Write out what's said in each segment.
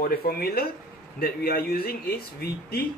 For the formula that we are using is Vt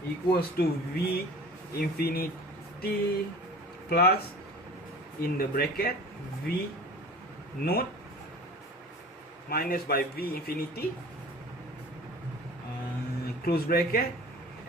equals to V infinity plus in the bracket V naught minus by V infinity close bracket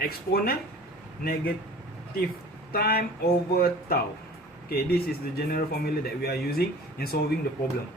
exponent negative time over tau. Okay, this is the general formula that we are using in solving the problem.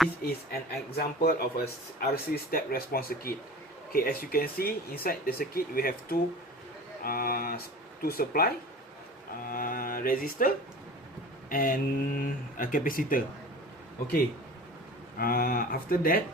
This is an example of a RC step response circuit. Okay, as you can see inside the circuit we have two supply, resistor and a capacitor. Okay, after that,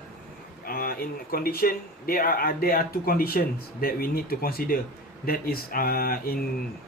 in condition there are two conditions that we need to consider. That is when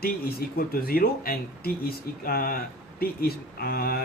t is equal to 0 and t is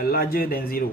larger than 0.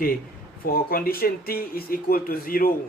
Okay, for condition t is equal to 0,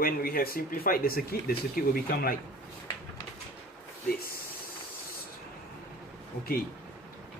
when we have simplified the circuit will become like this. Okay,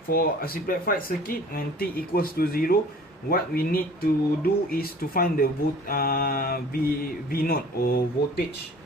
for a simplified circuit when t equals to 0, what we need to do is to find the V naught or voltage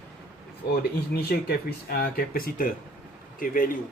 for the initial capacitor. Okay, value.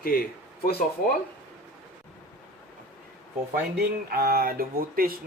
Okay, first of all, for finding the voltage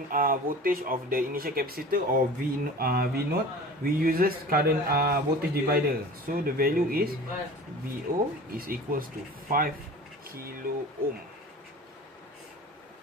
of the initial capacitor or V naught, we uses current voltage divider. So the value is VO is equals to 5 kilo ohm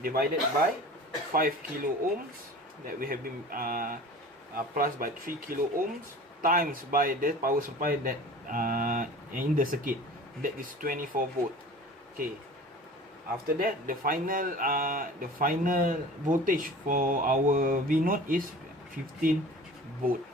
divided by 5 kilo ohms that we have been plus by 3 kilo ohms times by the power supply that in the circuit, that is 24 volt. Okay, after that the final voltage for our V naught is 15 volt.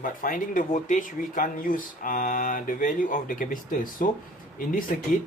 But finding the voltage, we can't use the value of the capacitor. So in this circuit,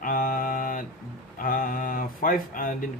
the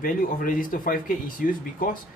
value of resistor 5k is used because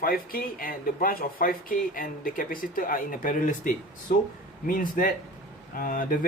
5k and the branch of 5k and the capacitor are in a parallel state. So means that the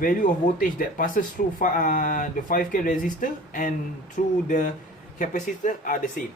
value of voltage that passes through the 5k resistor and through the capacitor are the same.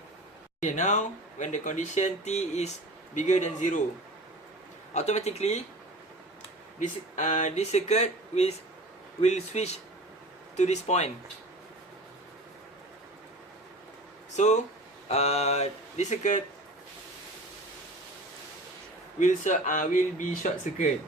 Okay, now when the condition t is bigger than 0, automatically this circuit will switch to this point. So this circuit will be short circuit.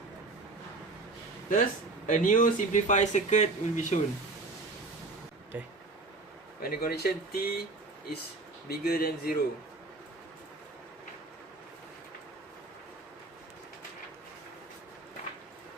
Thus a new simplified circuit will be shown. Okay, when the condition t is bigger than 0.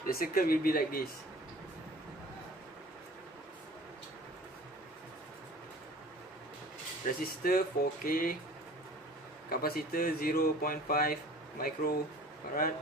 The circuit will be like this. Resistor 4k, capacitor 0.5 microfarad.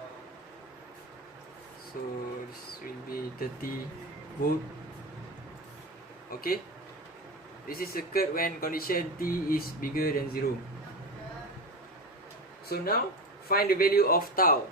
So this will be 30 volt. Okay, this is circuit when condition t is bigger than 0. So now find the value of tau.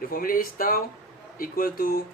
The formula is tau equal to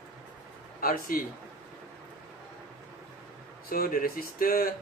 RC. So the resistor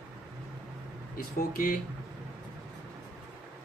is 4k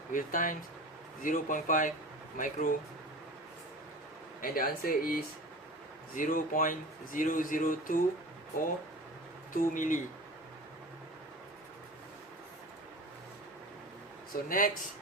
with times 0.5 micro, and the answer is 0.002 or 2 milli. So next,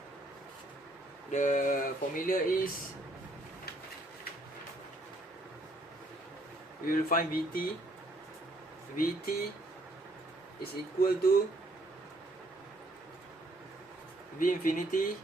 the formula is, we will find Vt. Vt is equal to V infinity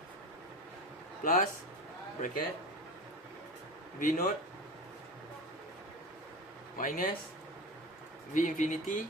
plus bracket V naught minus V infinity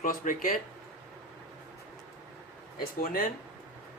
close bracket exponent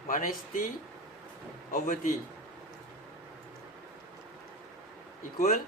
minus t over t equal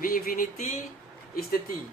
V infinity is 30.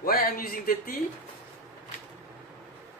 Why I'm using 30?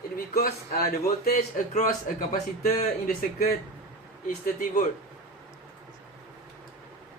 It because the voltage across a capacitor in the circuit is 30 volt.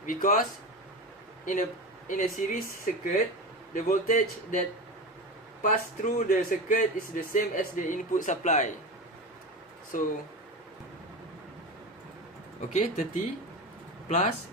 Because in a series circuit, the voltage that pass through the circuit is the same as the input supply. So, okay, 30 plus.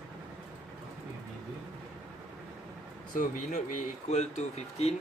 So V naught will equal to 15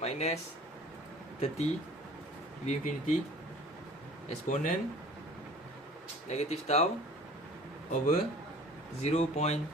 minus 30 V infinity exponent negative tau over 0.002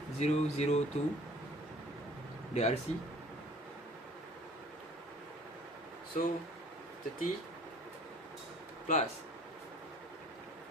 the RC. So 30 plus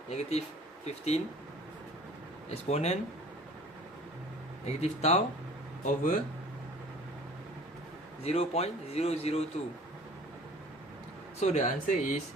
negative 15 exponent negative tau over 0.002. So the answer is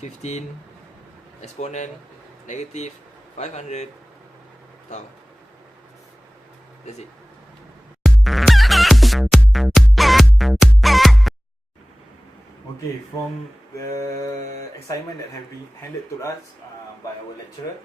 15 exponent negative 500 tau. That's it. Okay, from the assignment that have been handed to us by our lecturer,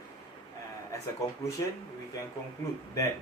as a conclusion, we can conclude that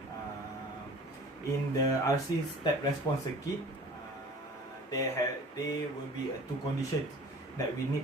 in the RC step response circuit, there will be two conditions that we need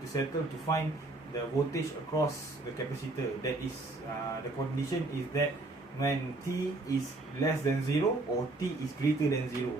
to settle to find the voltage across the capacitor. That is, the condition is that when T is less than 0 or T is greater than 0.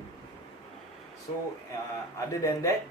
So other than that,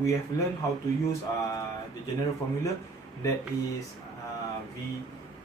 we have learned how to use the general formula, that is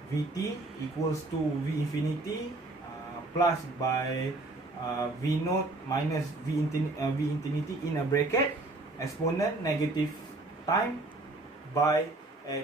Vt equals to V infinity plus by V naught minus V infinity in a bracket exponent negative time by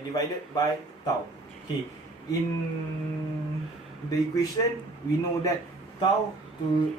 divided by tau. Okay, in the equation we know that tau to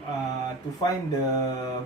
find the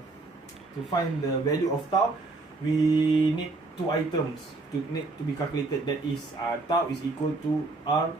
value of tau, we need two items to be calculated. That is, tau is equal to R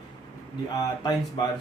times by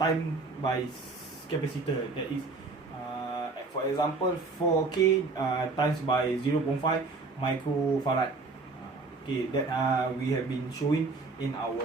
time by capacitor. That is, for example, 4K times by 0.5 microfarad. Okay, that we have been showing in our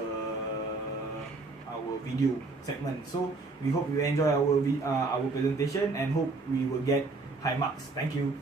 video segment. So we hope you enjoy our presentation and hope we will get high marks. Thank you.